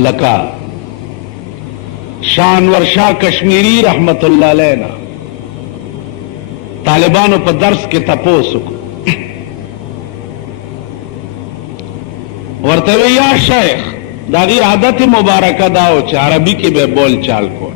लका शानवर शाह कश्मीरी रहमतुल्लाह अलैह ना तालिबानों पर दर्स के तपोस को वर्तवे या शेख दागी आदत मुबारक दाओ च अरबी के बे बोल चाल को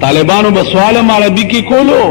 तालिबानों बसवालम अरबी की कोलो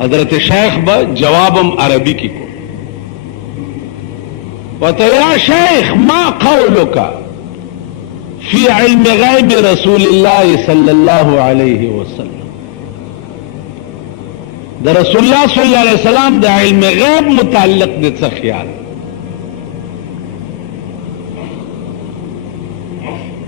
हजरत शेख ब जवाबम अरबी की को वर्तवे या शेख मा कौलो का फी इल्म गैब रसूलिल्लाह सल्लल्लाहु अलैहि वसल्लम द रसूलुल्लाह सल्लल्लाहु अलैहि वसल्लम द इल्म गैब मुताल्लिक दे च ख्याल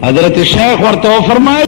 हजरत शेख वर्तो फरमाए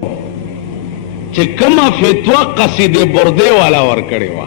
कि कमा फितवा कसीदे बुर्दे वाला वर करे वा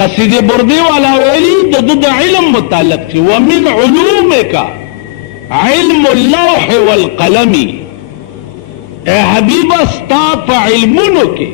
कसीदे बुर्दे वाला वेली द इल्म मुताल्लिक थी व मिन उलूम का इल्म लौह वल कलमी ए हबीब अस्ताफ इल्मुन के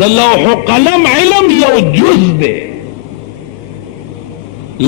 द लौह कलम इल्म यो जुज दे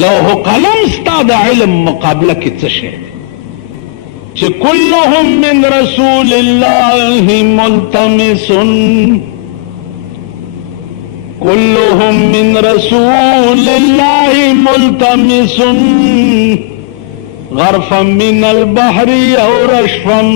लौह कलम स्ताद इल्म मुकाबला की चशे च कुल्लुहुम मिन रसूलिल्लाहि मुल्तमिसुन कुल्लुहुम मिन रसूलिल्लाहि मुल्तमिसुन गरफम मिनल बहरी और अशफम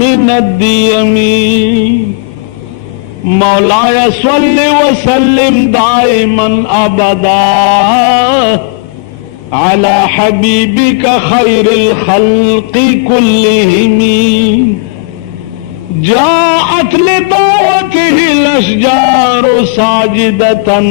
मिनद्दियमी मौलाया सल्लि वसल्लिम दाइमन अबदा अला हबीबिका खैरिल खल्क़ि कुल्लिहिमी जाअत लिदावतिहिल अशजारु साजिदतन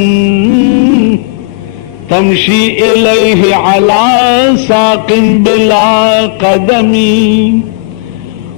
तमशी इलैहि अला साकिन बिला कदमी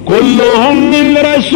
कुल्लुहुम मिन रसूलिल्लाहि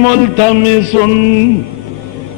मुल्तमिसुन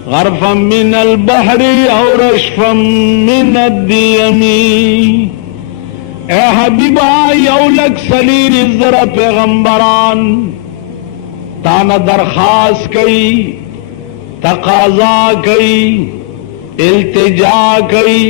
गरफम मिनल बहरी और अशफम मिनद्दियमी ए हबीबा यौलक सलीर जरा पैगंबरान ताना दरखास्त कई तकाजा कई इल्तिजा कई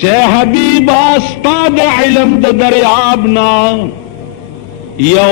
चे हबीब आस्ताद इल्म द दरियाब ना यौ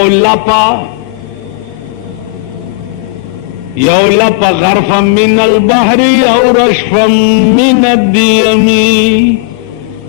लपा गरफम मिनल बहरी और अशफम मिनद्दियमी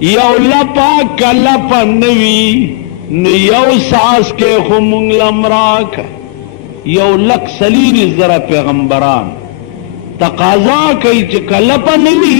यौ लपा कलपा नवी यौ सास के खुमुंगलम राख यौ लक सलीर जरा पैगंबरान तकाजा कई च कलपा नवी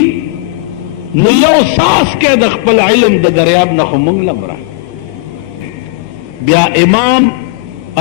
न यौ सास के दखपल इल्म द दरियाब न खुमुंगलम राख ब्या इमाम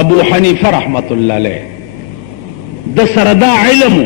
अबू हनीफा रहमतुल्लाह अलैह द सरदा इल्म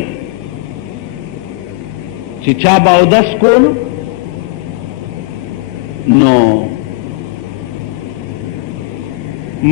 ची चा बाउदस कोल नो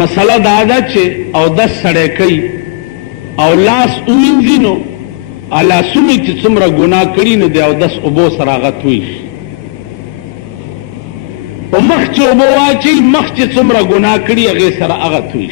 मसला दादा चे औदस सड़े कई औलास उमिंजी नो अला सुमी ची सुमरा गुना करी न दे औदस उबो सरागत हुई मख च उबो वाची मख ची सुमरा गुना करी अगे सरागत हुई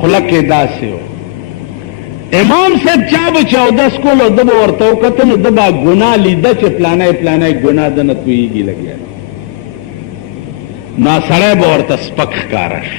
खुलक दासे हो इमाम साहब चा बचाओ दस को लो दबो और तो कतन दबा गुना लीदा चे प्लाना गुना दन तुईगी लगे ना सड़े बोर तस्पक कारश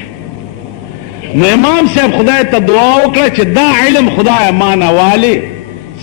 न इमाम साहब खुदा त दुआ उकड़ा चे दा इल्म खुदा माना वाले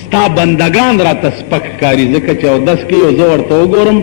स्ता बंदगान रा तस्पक कारी जक चे दस की जोर तो गोरम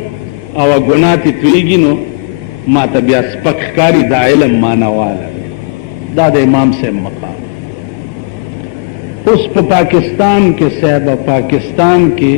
और गुना ती तुईगी नो मा तबिया स्पक कारी दा इल्म माना वाला दादा इमाम से मकाम उस पर पाकिस्तान के सहब पाकिस्तान के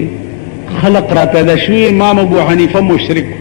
खलक रा पैदाशवी इमाम अबू हनीफा मुशरिक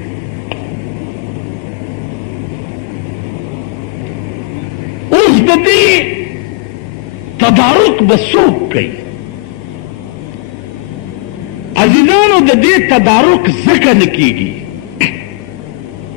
उस बदी तदारुक बसूक गई अजीजानो दे तदारुक जिक्र कीगी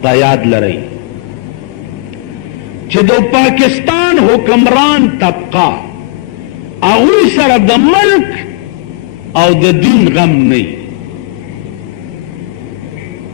ता याद लड़ई जो पाकिस्तान हुक्मरान तबका आउल सर द मुल्क और द दीन गम नहीं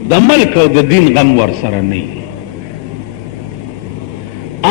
द मुल्क और the Deen gum were sir नहीं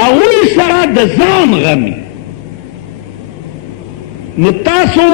आउल सर द जान गमी मुतासो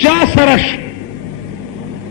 चा सरश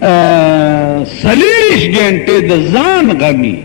40 غنټې د ځان غمي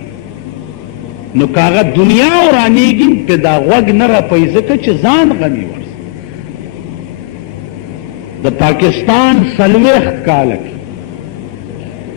نو کاغه دنیا ورانیږي په دا غوږ نه را پیدا چې ځان غمي ورس د پاکستان 40 کال کې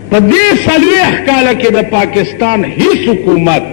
په دې 40 کال کې د پاکستان هیڅ حکومت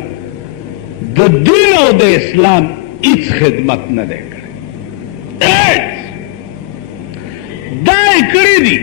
د دین او د اسلام هیڅ خدمت نه دی کړی دا یې کړی دي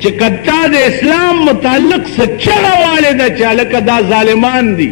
چې کتا د اسلام متعلق سچغه والده چې هلکه دا ظالمان دي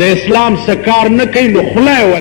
د اسلام څه کار نه کوي نو خوله